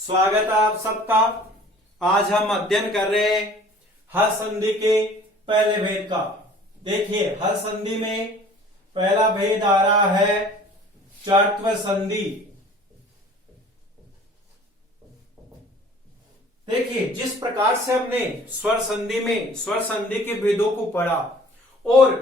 स्वागत है आप सबका। आज हम अध्ययन कर रहे हैं हर संधि के पहले भेद का। देखिए, हर संधि में पहला भेद आ रहा है चर्त्व संधि। देखिए, जिस प्रकार से हमने स्वर संधि में स्वर संधि के भेदों को पढ़ा और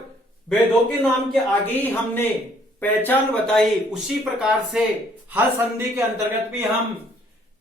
भेदों के नाम के आगे ही हमने पहचान बताई, उसी प्रकार से हर संधि के अंतर्गत भी हम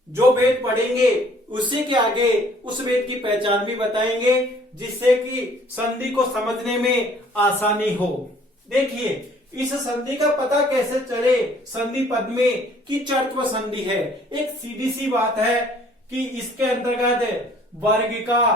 जो भेद पढ़ेंगे उसी के आगे उस भेद की पहचान भी बताएंगे, जिससे कि संधि को समझने में आसानी हो। देखिए, इस संधि का पता कैसे चले संधि पद में कि चर्त्व संधि है। एक सीधी सी बात है कि इसके अंतर्गत वर्ग का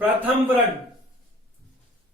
प्रथम वर्ण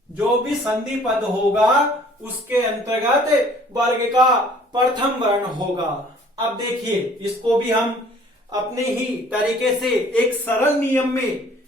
जो भी संधि पद होगा उसके अंतर्गत वर्ग का प्रथम वर्ण होगा। अब देखिए, इसको भी हम अपने ही तरीके से एक सरल नियम में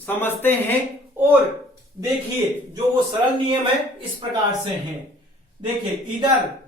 समझते हैं और देखिए, जो वो सरल नियम है इस प्रकार से है। देखिए, इधर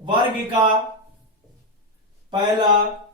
वर्ग का पहला,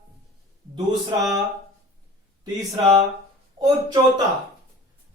दूसरा, तीसरा और चौथा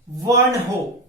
वर्ण हो।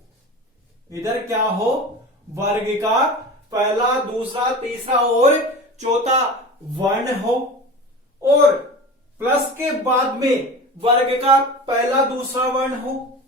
इधर क्या हो? वर्ग का पहला, दूसरा, तीसरा और चौथा वर्ण हो और प्लस के बाद में वर्ग का पहला, दूसरा वर्ण हो।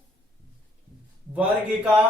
वर्ग का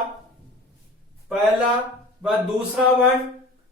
पहला व दूसरा वर्ण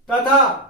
तथा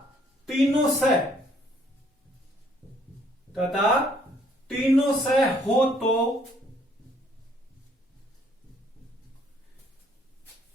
तीनों से हो तो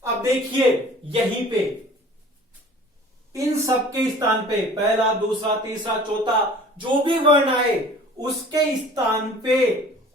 अब देखिए, यहीं पे इन सबके स्थान पे पहला, दूसरा, तीसरा, चौथा जो भी वर्ण आए उसके स्थान पे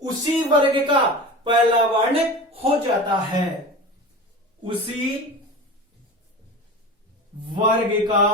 उसी वर्ग का पहला वर्ण हो जाता है। उसी वर्ग का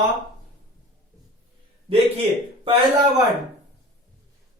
देखिए पहला वर्ण।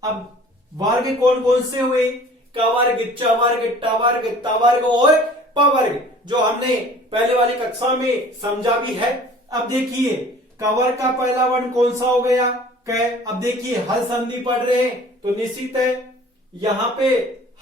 अब वर्ग कौन कौन से हुए? कवर्ग, चवर्ग, टवर्ग, तवर्ग और पवर्ग, जो हमने पहले वाली कक्षा में समझा भी है। अब देखिए, कवर का पहला वर्ण कौन सा हो गया? क। अब देखिए, हल संधि पढ़ रहे हैं तो निश्चित है यहां पे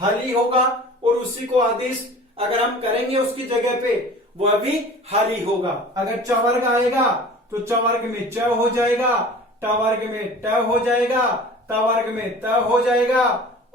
हल ही होगा और उसी को आदेश अगर हम करेंगे उसकी जगह पे वह भी हल ही होगा। अगर चवर्ग आएगा तो चवर्ग में च हो जाएगा, टवर्ग में ट हो जाएगा, तवर्ग में त हो जाएगा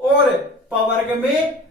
और पवर्ग में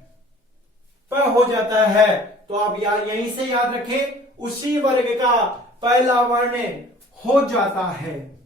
प हो जाता है। तो आप यहीं से याद रखें, उसी वर्ग का पहला वर्ण हो जाता है।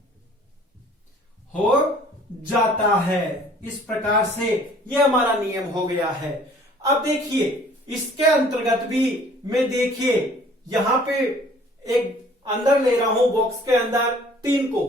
इस प्रकार से यह हमारा नियम हो गया है। अब देखिए, इसके अंतर्गत भी मैं देखिए यहां पे एक अंदर ले रहा हूं बॉक्स के अंदर 3 को।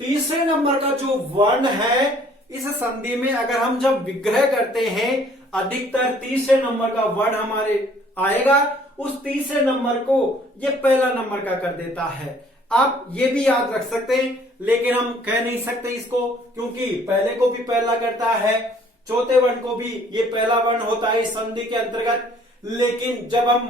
तीसरे नंबर का जो वर्ण है इस संधि में अगर हम जब विग्रह करते हैं, अधिकतर तीसरे नंबर का वर्ण हमारे आएगा, उस तीसरे नंबर को ये पहला नंबर का कर देता है। आप ये भी याद रख सकते हैं, लेकिन हम कह नहीं सकते इसको, क्योंकि पहले को भी पहला करता है, चौथे वर्ण को भी ये पहला वर्ण होता है इस संधि के अंतर्गत। लेकिन जब हम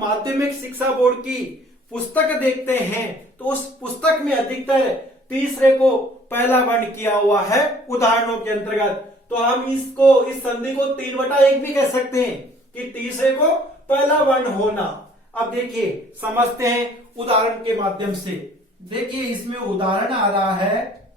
माध्यमिक शिक्षा बोर्ड की पुस्तक देखते हैं तो उस पुस्तक में अधिकतर तीसरे को पहला वर्ण किया हुआ है उदाहरणों के अंतर्गत। तो हम इसको, इस संधि को 3/1 भी कह सकते हैं कि तीसरे को पहला वर्ण होना। अब देखिए, समझते हैं उदाहरण के माध्यम से। देखिए, इसमें उदाहरण आ रहा है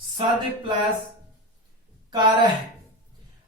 सद प्लस कारह।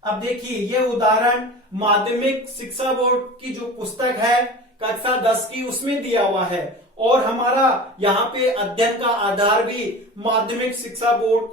अब देखिए, यह उदाहरण माध्यमिक शिक्षा बोर्ड की जो पुस्तक है कक्षा 10 की उसमें दिया हुआ है और हमारा यहाँ पे अध्ययन का आधार भी माध्यमिक शिक्षा बोर्ड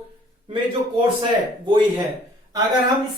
में जो कोर्स है वो ही है। अगर हम इस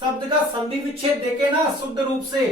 शब्द का संधि विच्छेद देखें ना शुद्ध रूप से,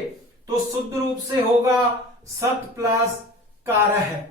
तो शुद्ध रूप से होगा सत प्लस कारह।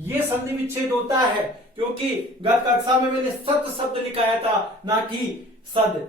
ये संधि विच्छेद होता है क्योंकि गत कक्षा में मैंने सत शब्द लिखाया था, ना कि सद,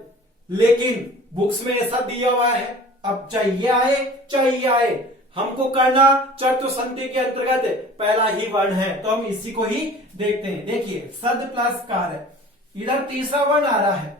लेकिन बुक्स में ऐसा दिया हुआ है। अब चाहिए आए हमको करना चर्त्व संधि के अंतर्गत पहला ही वर्ण है, तो हम इसी को ही देखते हैं। देखिए, सद प्लस कार, इधर तीसरा वर्ण आ रहा है,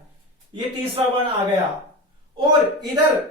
ये तीसरा वर्ण आ गया और इधर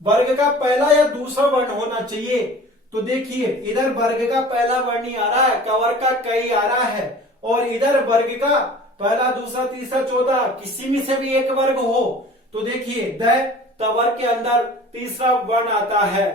वर्ग का पहला या दूसरा वर्ण होना चाहिए। तो देखिए, इधर वर्ग का पहला वर्ण ही आ रहा है, कवर का कई आ रहा है और इधर वर्ग का पहला दूसरा तीसरा चौथा किसी में से भी एक वर्ग हो तो देखिए द तवर्ग के अंदर तीसरा वर्ण आता है।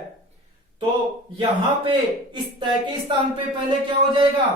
तो यहां पे इस तय के स्थान पे पहले क्या हो जाएगा,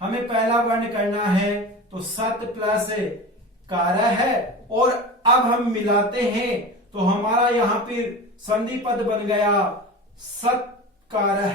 हमें पहला वर्ण करना है तो सत प्लस कार्य है और अब हम मिलाते हैं तो हमारा यहां पे संधि पद बन गया सत कार्य।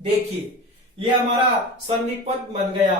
देखिए ये हमारा संधि पद बन गया।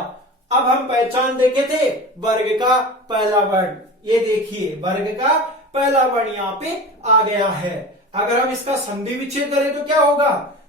अब हम पहचान देखे थे वर्ग का पहला वर्ण, ये देखिए वर्ग का पहला वर्ण यहाँ पे आ गया है। अगर हम इसका संधि विच्छेद करें तो क्या होगा,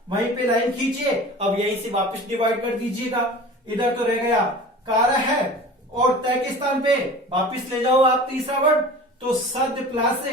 वहीं पे लाइन खींचिए, अब यहीं से वापस डिवाइड कर दीजिएगा। इधर तो रह गया कार्य है और तय के स्थान पे वापस ले जाओ आप तीसरा वर्ण तो सद प्लस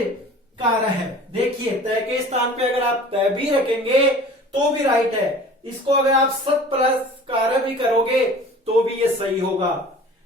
कार्य है। देखिए तय के स्थान पे अगर आप तय भी रखेंगे तो भी राइट है, इसको अगर आप सत प्लस कार्य भी करोगे तो भी ये सही होगा।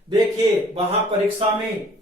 देखिए वहां परीक्षा में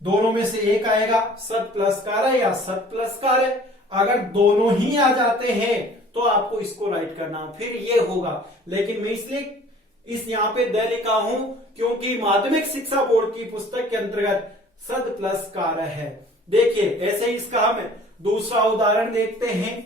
दोनों में से एक आएगा, सत प्लस कार्य या सत प्लस कार्य। अगर दोनों ही आ जाते हैं तो आपको इसको राइट करना, फिर ये होगा। लेकिन मैं इसलिए इस यहाँ पे द लिखा हूं क्योंकि माध्यमिक शिक्षा बोर्ड की पुस्तक के अंतर्गत सद प्लस कार्य है। देखिए ऐसे ही इसका हम दूसरा उदाहरण देखते हैं,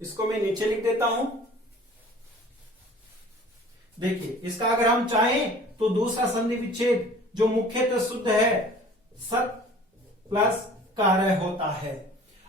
इसको मैं नीचे लिख देता हूं। देखिए इसका अगर हम चाहें तो दूसरा संधि विच्छेद जो मुख्यतः शुद्ध है सत प्लस कार्य होता है।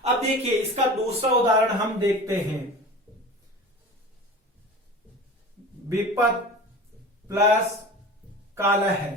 अब देखिए इसका दूसरा उदाहरण हम देखते हैं, विपद प्लस काल है।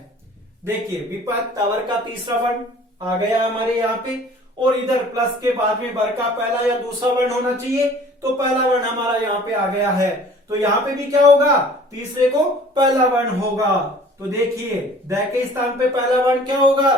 देखिए विपद तवर का तीसरा वर्ण आ गया हमारे यहाँ पे और इधर प्लस के बाद में वर्ग का पहला या दूसरा वर्ण होना चाहिए तो पहला वर्ण हमारा यहाँ पे आ गया है। तो यहाँ पे भी क्या होगा, तीसरे को पहला वर्ण होगा। तो देखिए द के स्थान पे पहला वर्ण क्या होगा,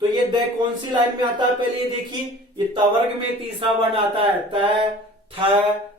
तो ये द कौन सी लाइन में आता है, पहले ये देखिए ये तवर्ग में तीसरा वर्ण आता है त थ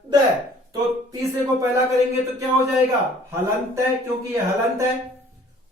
द। तो तीसरे को पहला करेंगे तो क्या हो जाएगा, हलंत है क्योंकि ये हलंत है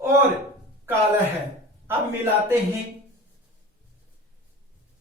और काल है। अब मिलाते हैं,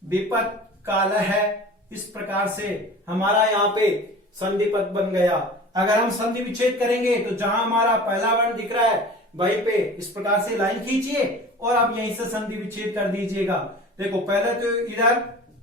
विपद काल है, इस प्रकार से हमारा यहाँ पे संधि पद बन गया। अगर हम संधि विच्छेद करेंगे तो जहां हमारा पहला वर्ण दिख रहा है वहीं पे इस प्रकार से लाइन खींचिए और आप यहीं से संधि विच्छेद कर दीजिएगा। देखो पहले तो इधर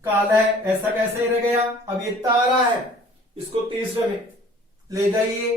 काल है, ऐसा कैसे रह गया, अब ये तारा है, इसको तीसरे में ले जाइए,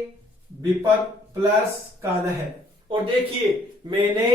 विपद प्लस काल है। और देखिए मैंने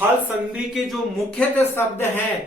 हल संधि के जो मुख्यतः शब्द हैं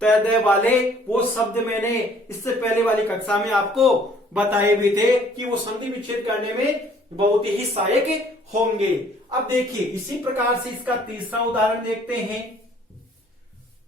तय दय वाले, वो शब्द मैंने इससे पहले वाली कक्षा में आपको बताए भी थे कि वो संधि विच्छेद करने में बहुत ही सहायक होंगे। अब देखिए इसी प्रकार से इसका तीसरा उदाहरण देखते हैं,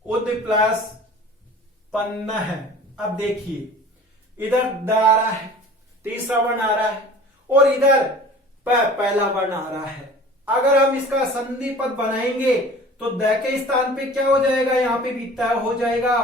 उद प्लस पन्न है। अब देखिए इधर द आ रहा है, तीसरा वर्ण आ रहा है और इधर पहला वर्ण आ रहा है। अगर हम इसका संधि पद बनाएंगे तो द के स्थान पे क्या हो जाएगा, यहाँ पे भी त हो जाएगा,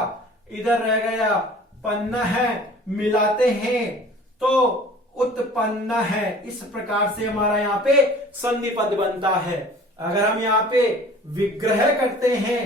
इधर रह गया पन्न है, मिलाते हैं तो उत्पन्न है। इस प्रकार से हमारा यहाँ पे संधि पद बनता है। अगर हम यहाँ पे विग्रह करते हैं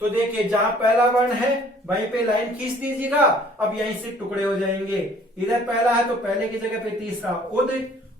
तो देखिए जहां पहला वर्ण है वहीं पे लाइन खींच दीजिएगा, अब यहीं से टुकड़े हो जाएंगे। इधर पहला है तो पहले की जगह पे तीसरा उद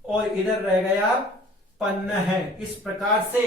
और इधर रह गया पन्न है। इस प्रकार से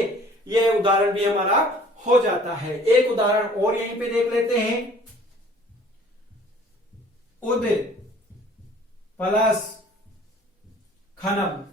यह उदाहरण भी हमारा हो जाता है। एक उदाहरण और यहीं पे देख लेते हैं, उद प्लस खनम।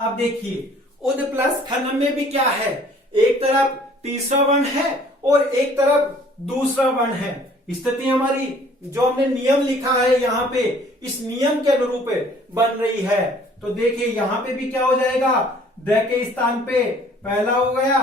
अब देखिए उद प्लस खनम में भी क्या है, एक तरफ तीसरा वर्ण है और एक तरफ दूसरा वर्ण है। स्थिति हमारी जो हमने नियम लिखा है यहाँ पे इस नियम के अनुरूप बन रही है। तो देखिए यहाँ पे भी क्या हो जाएगा, द के स्थान पे पहला हो गया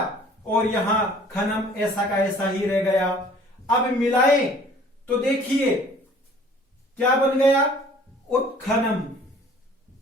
और यहाँ खनम ऐसा का ऐसा ही रह गया। अब मिलाएं तो देखिए क्या बन गया, उत्खनम।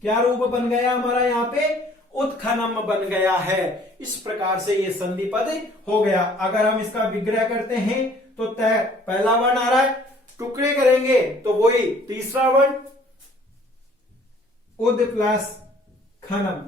क्या रूप बन गया हमारा यहाँ पे, उत्खनम बन गया है। इस प्रकार से ये संधि पद हो गया। अगर हम इसका विग्रह करते हैं तो तय पहला वर्ण आ रहा है, टुकड़े करेंगे तो वही तीसरा वर्ण उद प्लस खनम।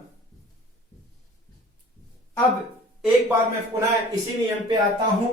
अब एक बार मैं पुनः इसी नियम पे आता हूं,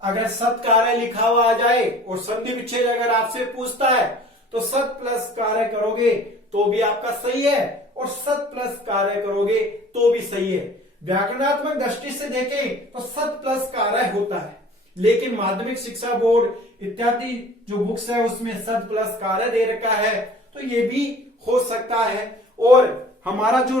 अगर सत कार्य लिखा हुआ आ जाए और संधि विच्छेद अगर आपसे पूछता है तो सत प्लस कार्य करोगे तो भी आपका सही है और सत प्लस कार्य करोगे तो भी सही है। व्याकरणात्मक दृष्टि से देखें तो सत प्लस कार्य होता है, लेकिन माध्यमिक शिक्षा बोर्ड इत्यादि जो बुक्स है उसमें सत प्लस कार्य दे रखा है, तो ये भी हो सकता है। और हमारा जो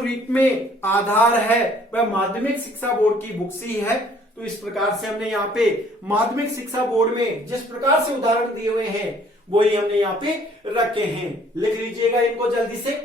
रीत में आधार है वह माध्यमिक शिक्षा बोर्ड की बुक्स ही है। तो इस प्रकार से हमने यहाँ पे माध्यमिक शिक्षा बोर्ड में जिस प्रकार से उदाहरण दिए हुए हैं वही हमने यहाँ पे रखे हैं। लिख लीजिएगा इनको जल्दी से।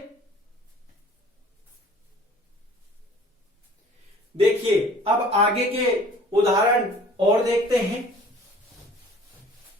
देखिए अब आगे के उदाहरण और देखते हैं,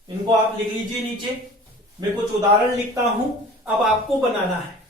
इनको आप लिख लीजिए नीचे। मैं कुछ उदाहरण लिखता हूं, अब आपको बनाना है।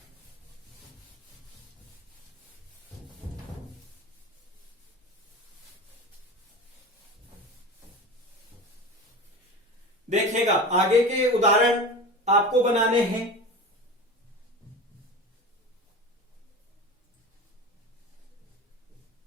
देखिएगा आगे के उदाहरण आपको बनाने हैं।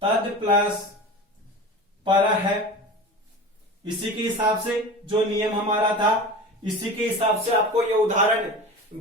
तद प्लस पर है, इसी के हिसाब से जो नियम हमारा था इसी के हिसाब से आपको ये उदाहरण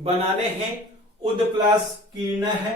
बनाने हैं। उद प्लस कीर्ण है,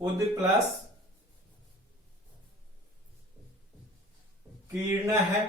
उद प्लस कीर्ण है,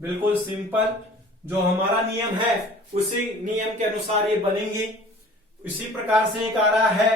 बिल्कुल सिंपल। जो हमारा नियम है उसी नियम के अनुसार ये बनेंगे। इसी प्रकार से एक आ रहा है,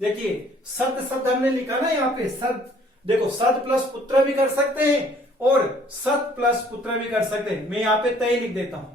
देखिए सद सद हमने लिखा ना यहाँ पे सद, देखो सद प्लस पुत्र भी कर सकते हैं और सत प्लस पुत्र भी कर सकते हैं। मैं यहाँ पे तय लिख देता हूं,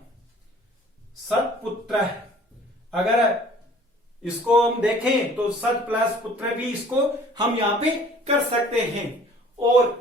सत पुत्र। अगर इसको हम देखें तो सत प्लस पुत्र भी इसको हम यहां पे कर सकते हैं। और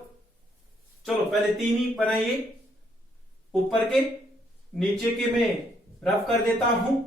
चलो पहले तीन ही बनाइए, ऊपर के नीचे के मैं रफ कर देता हूं,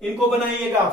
इनको बनाइएगा।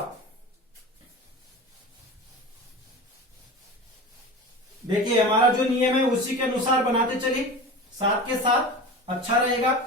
देखिए हमारा जो नियम है उसी के अनुसार बनाते चलिए, साथ के साथ अच्छा रहेगा।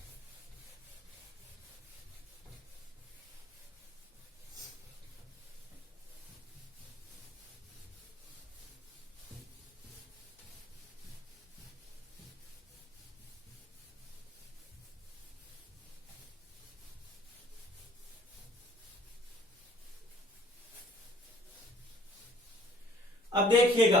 अब देखिएगा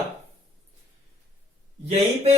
यहीं पे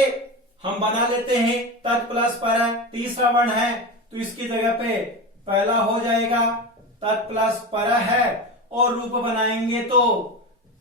हम बना लेते हैं तत् प्लस पर है, तीसरा वर्ण है तो इसकी जगह पे पहला हो जाएगा तत् प्लस पर है और रूप बनाएंगे तो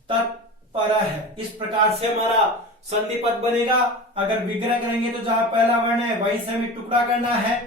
तत्पर है। इस प्रकार से हमारा संधि पद बनेगा। अगर विग्रह करेंगे तो जहां पहला वर्ण है वहीं से हमें टुकड़ा करना है,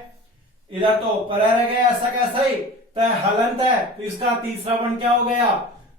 इधर तो पर रह गया, ऐसा कैसा ही तय हलंत है तो इसका तीसरा वर्ण क्या हो गया,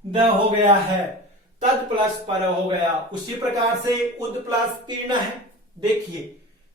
द हो गया है, तद प्लस पर हो गया। उसी प्रकार से उद प्लस कीर्ण है। देखिए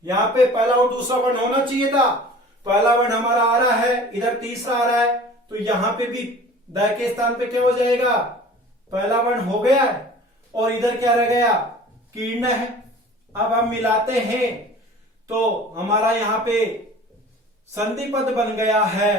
यहाँ पे पहला और दूसरा वर्ण होना चाहिए था, पहला वर्ण हमारा आ रहा है, इधर तीसरा आ रहा है तो यहाँ पे भी द के स्थान पे क्या हो जाएगा, पहला वर्ण हो गया है और इधर क्या रह गया, कीर्ण है। अब हम मिलाते हैं तो हमारा यहाँ पे संधि पद बन गया है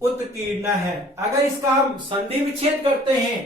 उत्कीर्ण है। अगर इसका हम संधि विच्छेद करते हैं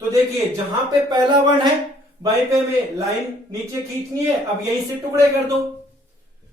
तो देखिए जहां पे पहला वर्ण है वहीं पे हमें लाइन नीचे खींचनी है, अब यहीं से टुकड़े कर दो।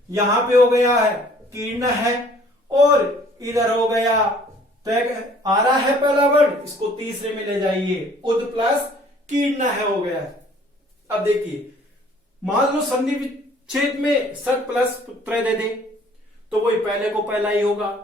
यहां पे हो गया है कीर्ण है और इधर हो गया तय आ रहा है पहला वर्ण, इसको तीसरे में ले जाइए, उद प्लस कीर्ण है हो गया है। अब देखिए मान लो संधि विच्छेद में सत प्लस पुत्र दे दे तो वही पहले को पहला ही होगा।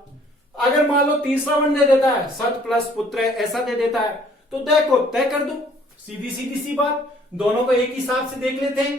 अगर मान लो तीसरा वर्ण दे देता है सत प्लस पुत्र ऐसा दे देता है तो तय को तय कर दो, सीधी सीधी सी बात, दोनों को एक हिसाब से देख लेते हैं।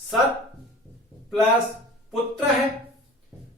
सत प्लस पुत्र है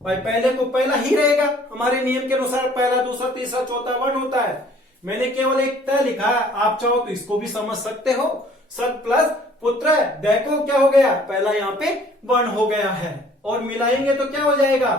भाई, पहले को पहला ही रहेगा, हमारे नियम के अनुसार पहला दूसरा तीसरा चौथा वर्ण होता है। मैंने केवल एक तय लिखा है, आप चाहो तो इसको भी समझ सकते हो। सत प्लस पुत्र है, देखो क्या हो गया, पहला यहाँ पे वर्ण हो गया है और मिलाएंगे तो क्या हो जाएगा,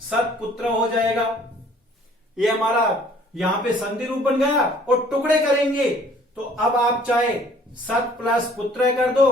सत पुत्र हो जाएगा। ये हमारा यहां पे संधि रूप बन गया और टुकड़े करेंगे तो अब आप चाहे सत प्लस पुत्र कर दो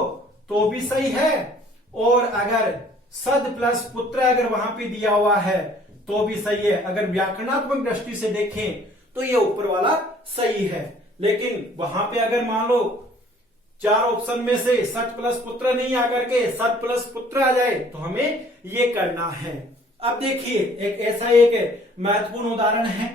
तो भी सही है, और अगर सद प्लस पुत्र अगर वहां पे दिया हुआ है तो भी सही है। अगर व्याकरणात्मक दृष्टि से देखें तो ये ऊपर वाला सही है, लेकिन वहां पे अगर मान लो चार ऑप्शन में से सट प्लस पुत्र नहीं आकर के सट प्लस पुत्र आ जाए तो हमें ये करना है। अब देखिए एक ऐसा एक महत्वपूर्ण उदाहरण है,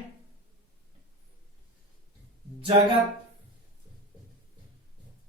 जगत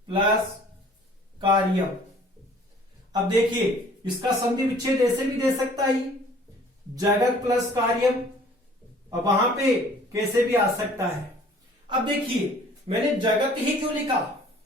प्लस कार्यम। अब देखिए इसका संधि विच्छेद ऐसे भी दे सकता है, जगत प्लस कार्यम, अब वहां पे कैसे भी आ सकता है। अब देखिए मैंने जगत ही क्यों लिखा,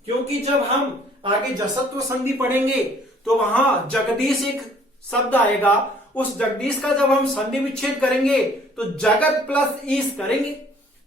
क्योंकि जब हम आगे जसत्व संधि पढ़ेंगे तो वहां जगदीश एक शब्द आएगा, उस जगदीश का जब हम संधि विच्छेद करेंगे तो जगत प्लस ईश करेंगे,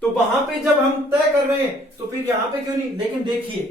तो वहां पे जब हम तय कर रहे हैं तो फिर यहां पे क्यों नहीं। लेकिन देखिए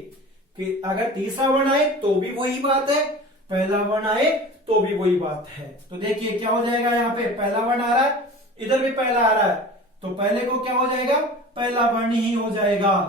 कि अगर तीसरा वर्ण आए तो भी वही बात है, पहला वर्ण आए तो भी वही बात है। तो देखिए क्या हो जाएगा, यहाँ पे पहला वर्ण आ रहा है, इधर भी पहला आ रहा है, तो पहले को क्या हो जाएगा, पहला वर्ण ही हो जाएगा।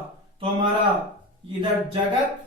तो हमारा इधर जगत,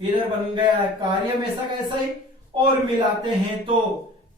इधर बन गया कार्यम ऐसा कैसा ही, और मिलाते हैं तो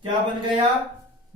क्या बन गया,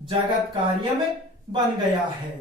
जगत कार्यम बन गया है।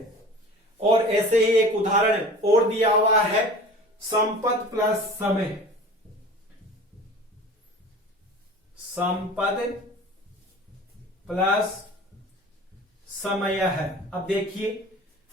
और ऐसे ही एक उदाहरण और दिया हुआ है, संपद प्लस समय, संपद प्लस समय है। अब देखिए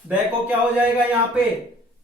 देखो क्या हो जाएगा, यहां पे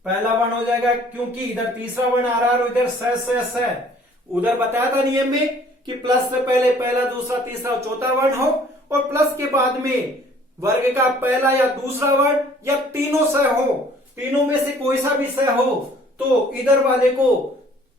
पहला वर्ण हो जाएगा क्योंकि इधर तीसरा वर्ण आ रहा है और इधर स। उधर बताया था नियम में कि प्लस से पहले पहला दूसरा तीसरा चौथा वर्ण हो, और प्लस के बाद में वर्ग का पहला या दूसरा वर्ण या तीनों स हो, तीनों में से कोई सा भी स हो तो इधर वाले को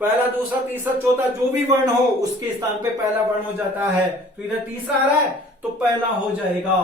पहला दूसरा तीसरा चौथा जो भी वर्ण हो उसके स्थान पे पहला वर्ण हो जाता है। तो इधर तीसरा आ रहा है तो पहला हो जाएगा।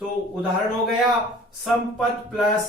तो उदाहरण हो गया संपद प्लस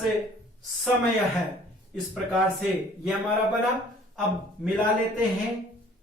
समय है। इस प्रकार से ये हमारा बना। अब मिला लेते हैं,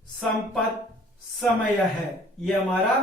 संपद समय है, ये हमारा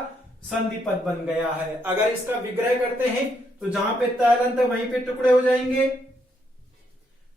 संधि पद बन गया है। अगर इसका विग्रह करते हैं तो जहां पे तलंत वहीं पे टुकड़े हो जाएंगे,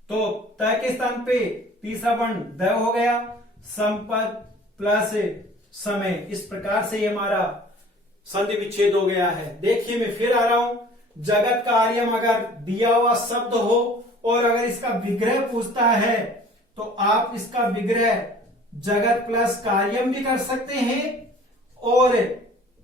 तो त के स्थान पे तीसरा वर्ण द हो गया, संपद प्लस समय। इस प्रकार से ये हमारा संधि विच्छेद हो गया है। देखिए मैं फिर आ रहा हूं, जगत कार्यम अगर दिया हुआ शब्द हो और अगर इसका विग्रह पूछता है तो आप इसका विग्रह जगत प्लस कार्यम भी कर सकते हैं, और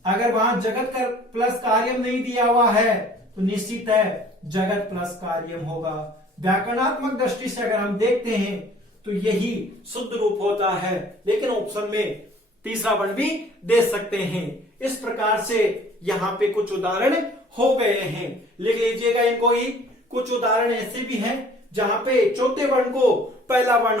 अगर वहां जगत का प्लस कार्यम नहीं दिया हुआ है तो निश्चित है जगत प्लस कार्यम होगा। व्याकरणात्मक दृष्टि से अगर हम देखते हैं तो यही शुद्ध रूप होता है, लेकिन ऑप्शन में तीसरा वर्ण भी दे सकते हैं। इस प्रकार से यहाँ पे कुछ उदाहरण हो गए हैं, लिख लीजिएगा इनको ही। कुछ उदाहरण ऐसे भी हैं जहां पे चौथे वर्ण को पहला वर्ण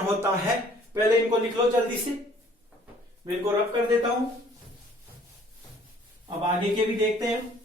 होता है। पहले इनको लिख लो जल्दी से, मैं इनको रफ कर देता हूं, अब आगे के भी देखते हैं।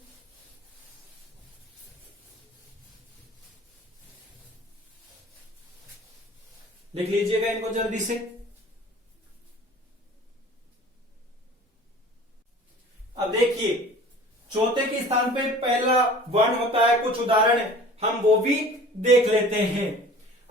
लिख लीजिएगा इनको जल्दी से। अब देखिए चौथे के स्थान पे पहला वर्ण होता है, कुछ उदाहरण हम वो भी देख लेते हैं।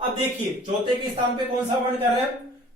अब देखिए चौथे के स्थान पे कौन सा वर्ण कर रहे हैं,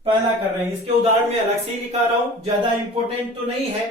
पहला कर रहे हैं। इसके उदाहरण में अलग से ही लिखा रहा हूं, ज्यादा इंपॉर्टेंट तो नहीं है,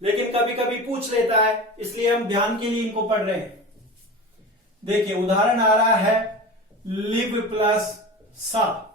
लेकिन कभी कभी पूछ लेता है, इसलिए हम ध्यान के लिए इनको पढ़ रहे हैं। देखिए उदाहरण आ रहा है लिव प्लस सा।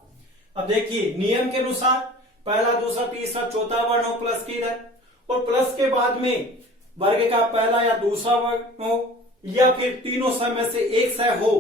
अब देखिए नियम के अनुसार पहला दूसरा तीसरा चौथा वर्ण हो प्लस के इधर, और प्लस के बाद में वर्ग का पहला या दूसरा वर्ण हो या फिर तीनों स में से एक स हो,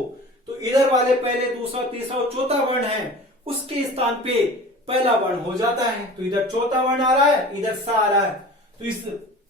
तो इधर वाले पहले दूसरा तीसरा और चौथा वर्ण है उसके स्थान पे पहला वर्ण हो जाता है। तो इधर चौथा वर्ण आ रहा है, इधर सा आ रहा है, तो इस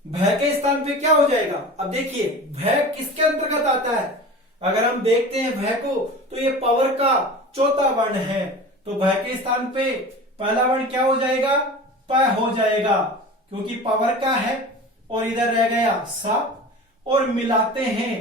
भय के स्थान पे क्या हो जाएगा। अब देखिए भय किसके अंतर्गत आता है, अगर हम देखते हैं भय को तो ये पवर का चौथा वर्ण है, तो भय के स्थान पे पहला वर्ण क्या हो जाएगा, प हो जाएगा, क्योंकि पवर का है, और इधर रह गया सा, और मिलाते हैं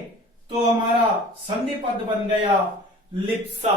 तो हमारा संधि पद बन गया लिप्सा।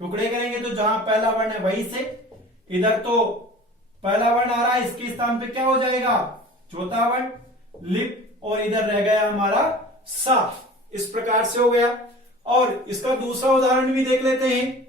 टुकड़े करेंगे तो जहां पहला वर्ण है वहीं से, इधर तो पहला वर्ण आ रहा है, इसके स्थान पे क्या हो जाएगा, चौथा वर्ण लिप, और इधर रह गया हमारा सा। इस प्रकार से हो गया। और इसका दूसरा उदाहरण भी देख लेते हैं,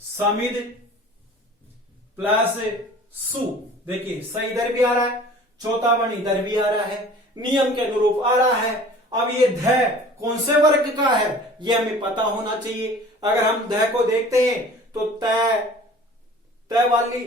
समिद प्लस सु। देखिए स इधर भी आ रहा है, चौथा वर्ण इधर भी आ रहा है, नियम के अनुरूप आ रहा है। अब ये ध कौन से वर्ग का है ये हमें पता होना चाहिए। अगर हम ध को देखते हैं तो त वाली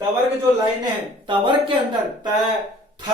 तवर्ग जो लाइन है, तवर्ग के अंदर त, थ,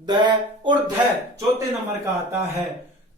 द और ध चौथे नंबर का आता है।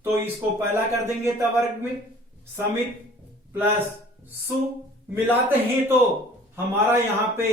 तो इसको पहला कर देंगे तवर्ग में, समित प्लस सु, मिलाते हैं तो हमारा यहां पे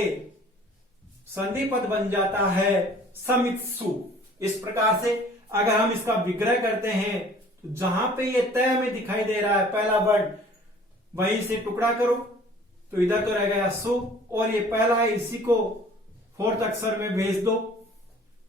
संधि पद बन जाता है समित सु। इस प्रकार से अगर हम इसका विग्रह करते हैं तो जहां पे ये तय में दिखाई दे रहा है पहला वर्ण, वहीं से टुकड़ा करो तो इधर तो रह गया सु, और ये पहला है इसी को फोर्थ अक्षर में भेज दो,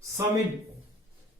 समित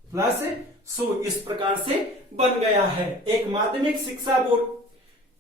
प्लस सु। इस प्रकार से बन गया है। एक माध्यमिक शिक्षा बोर्ड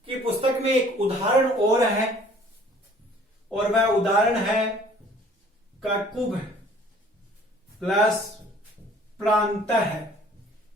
की पुस्तक में एक उदाहरण और है, और वह उदाहरण है ककुभ प्लस प्रांत है।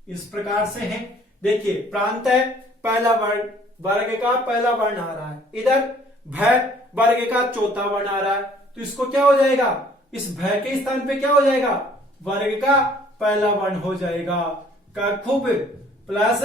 इस प्रकार से है, देखिए प्रांत है पहला वर्ण, वर्ग का पहला वर्ण आ रहा है, इधर भय वर्ग का चौथा वर्ण आ रहा है, तो इसको क्या हो जाएगा, इस भय के स्थान पे क्या हो जाएगा, वर्ग का पहला वर्ण हो जाएगा। ककुभ प्लस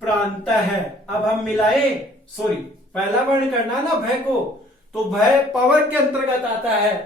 प्रांत है। अब हम मिलाए, सॉरी पहला वर्ण करना ना भय को, तो भय पावर के अंतर्गत आता है।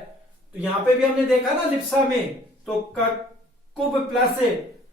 तो यहां पे भी हमने देखा ना लिप्सा में, तो ककुभ प्लस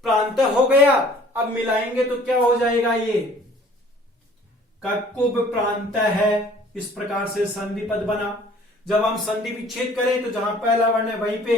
प्रांत हो गया। अब मिलाएंगे तो क्या हो जाएगा, ये ककुभ प्रांत है। इस प्रकार से संधि पद बना। जब हम संधि विच्छेद करें तो जहां पहला वर्ण है वहीं पे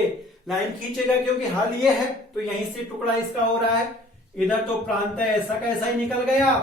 लाइन खींचेगा, क्योंकि हल ये है तो यहीं से टुकड़ा इसका हो रहा है। इधर तो प्रांत है ऐसा का ऐसा ही निकल गया,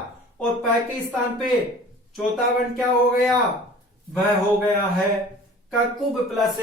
और पै के स्थान पे चौथा वर्ण क्या हो गया, वह हो गया है ककुभ प्लस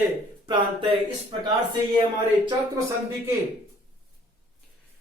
प्रांत। इस प्रकार से ये हमारे चतुर संधि के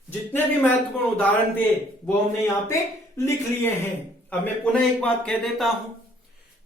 जितने भी महत्वपूर्ण उदाहरण थे वो हमने यहां पे लिख लिए हैं। अब मैं पुनः एक बात कह देता हूं,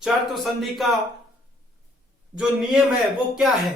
चतुर संधि का जो नियम है वो क्या है,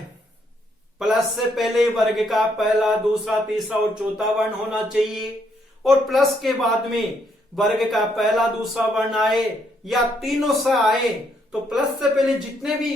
प्लस से पहले वर्ग का पहला, दूसरा, तीसरा और चौथा वर्ण होना चाहिए, और प्लस के बाद में वर्ग का पहला, दूसरा वर्ण आए या तीनों से आए, तो प्लस से पहले जितने भी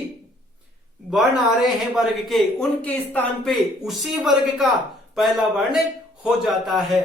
वर्ण आ रहे हैं वर्ग के, उनके स्थान पे उसी वर्ग का पहला वर्ण हो जाता है।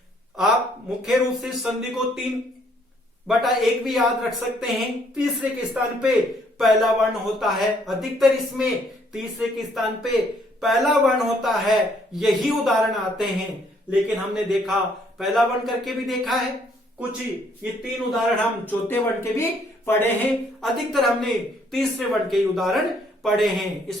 आप मुख्य रूप से संधि को 3/1 भी याद रख सकते हैं। तीसरे के स्थान पे पहला वर्ण होता है, अधिकतर इसमें तीसरे के स्थान पे पहला वर्ण होता है, यही उदाहरण आते हैं। लेकिन हमने देखा पहला वर्ण करके भी देखा है, कुछ ये 3 उदाहरण हम चौथे वर्ण के भी पढ़े हैं, अधिकतर हमने तीसरे वर्ण के उदाहरण पढ़े हैं। इस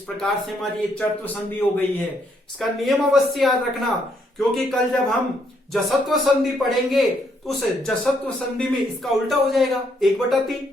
प्रकार से हमारी ये चतुर संधि हो गई है। इसका नियम अवश्य याद रखना, क्योंकि कल जब हम जसत्व संधि पढ़ेंगे तो उस जसत्व संधि में इसका उल्टा हो जाएगा 1/3,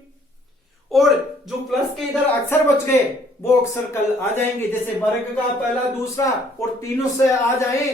और जो प्लस के इधर अक्षर बच गए वो अक्षर कल आ जाएंगे। जैसे वर्ग का पहला, दूसरा और तीनों से आ जाए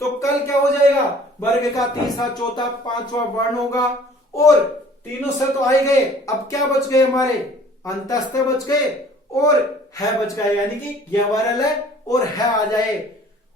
तो कल क्या हो जाएगा, वर्ग का तीसरा, चौथा, पांचवा वर्ण होगा, और तीनों से तो आए गए। अब क्या बच गए हमारे, अंतस्थ बच गए और है बच गए, यानी कि यह वरल है और है आ जाए,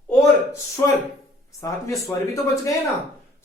और स्वर साथ में स्वर भी तो बच गए ना,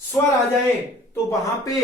स्वर आ जाए तो वहां पे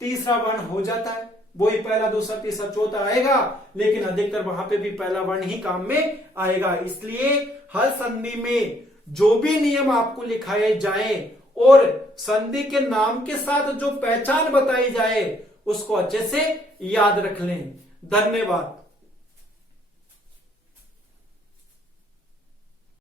तीसरा वर्ण हो जाता है। वही पहला, दूसरा, तीसरा, चौथा आएगा, लेकिन अधिकतर वहां पे भी पहला वर्ण ही काम में आएगा। इसलिए हर संधि में जो भी नियम आपको लिखाए जाए और संधि के नाम के साथ जो पहचान बताई जाए उसको अच्छे से याद रख लें। धन्यवाद।